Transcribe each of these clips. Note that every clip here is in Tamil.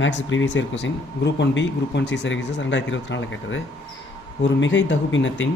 Maths previous year question group 1B group 1C services 2024 கேட்டது. ஒரு மிகை தகு பின்னத்தின்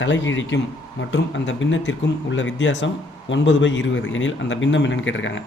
தலைகீழிக்கும் மற்றும் அந்த பின்னத்திற்கும் உள்ள வித்தியாசம் 9/20 எனில் அந்த பின்னம் என்னன்னு கேட்டிருக்காங்க.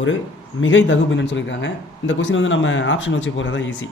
ஒரு மிகை தகு பின்னம்னு சொல்லியிருக்காங்க. இந்த கொஸ்டின் வந்து நம்ம ஆப்ஷன் வச்சு போகிறதா ஈஸி.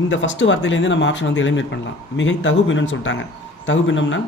இந்த ஃபஸ்ட்டு வார்த்தையிலேருந்தே நம்ம ஆப்ஷன் வந்து எலிமினேட் பண்ணலாம். மிகை தகு பின்னம்னு சொல்லிட்டாங்க. தகு பின்னம்னா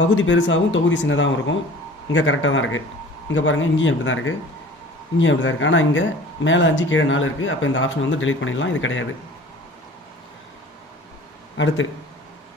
பகுதி பெருசாகவும் தொகுதி சின்னதாகவும் இருக்கும். இங்கே கரெக்டாக தான் இருக்குது. இங்கே பாருங்கள், இங்கேயும் அப்படி தான் இருக்குது, இங்கேயும் அப்படி தான் இருக்குது. ஆனால் இங்கே மேலே 5 கீழே 4 இருக்குது. அப்போ இந்த ஆப்ஷன் வந்து டெலீட் பண்ணிடலாம். இது கிடையாது. அடுத்து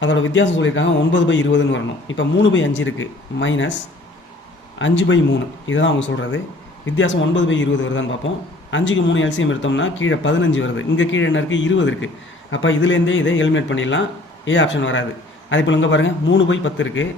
அதோட வித்தியாசம் சொல்லியிருக்காங்க 9/20ன்னு வரணும். இப்போ 3/5 இருக்குது, மைனஸ் 5/3 இதுதான் அவங்க சொல்கிறது. வித்தியாசம் 9/20 வருதான்னு பார்ப்போம். 5க்கு 3 எல்சிஎம் எடுத்தோம்னா கீழே 15 வருது. இங்கே கீழே என்ன இருக்குது, 20 இருக்குது. அப்போ இதுலேருந்தே இதை எலிமினேட் பண்ணிடலாம். ஏ ஆப்ஷன் வராது. அதே போல் இங்கே பாருங்கள் 3/10 இருக்குது,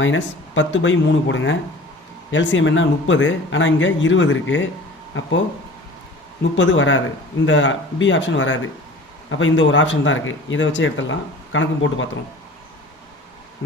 மைனஸ் 10/3 போடுங்க. எல்சிஎம் என்ன 30, ஆனால் இங்கே 20 இருக்குது. அப்போது 30 வராது. இந்த பி ஆப்ஷன் வராது. அப்போ இந்த ஒரு ஆப்ஷன் தான் இருக்குது. இதை வச்சு எடுத்துடலாம். கணக்கும் போட்டு பார்த்துருவோம்.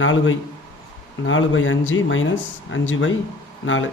4/5 மைனஸ் 5/4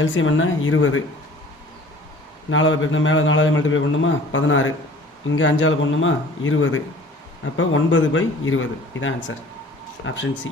எல்சிஎம் என்ன 20. 4 மேலே 4 மல்டிப்ளை பண்ணணுமா 16. இங்கே 5ஆல் பண்ணணுமா 20. அப்போ 9/20 இதான் ஆன்சர். Option C.